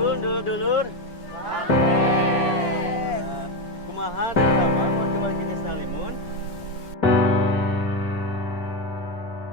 Betul, dulur-dulur. Kumaha dan apa mau coba jenis nalimun?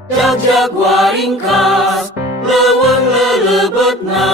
Jag-jag waringkas, leuweung lelebetna,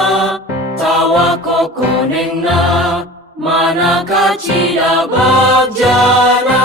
tawa kokonengna, mana kacida bagjana.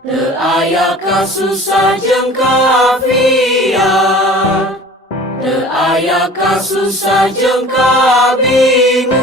Teu aya kasusah jeung kafiat, teu aya kasusah jeung kabingung.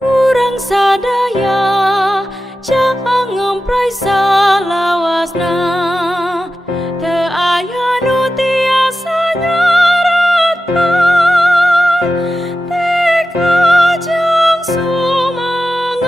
Urang sadaya jangan ngemprai salawasna, teu aya nu tiasa nyaretan, teka jeung sumanget,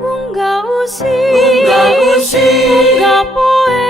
unggah usih, unggah poe,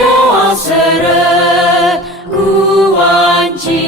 moal seret ku wanci,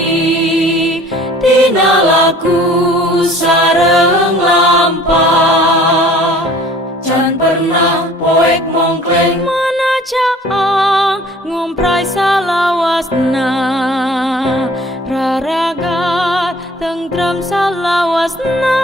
tina laku sareng lampah. Can pernah poek mongkleng mana caang ngomprai salawasna, raragat tentrem salawasna.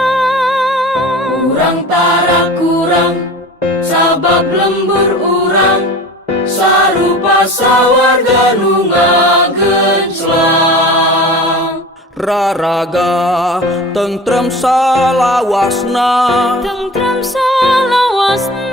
Urang tara kurang sabab lembur urang, sarupa sawarga nu ngagenclang. Raraga tentrem salawasna, Tentrem salawasna.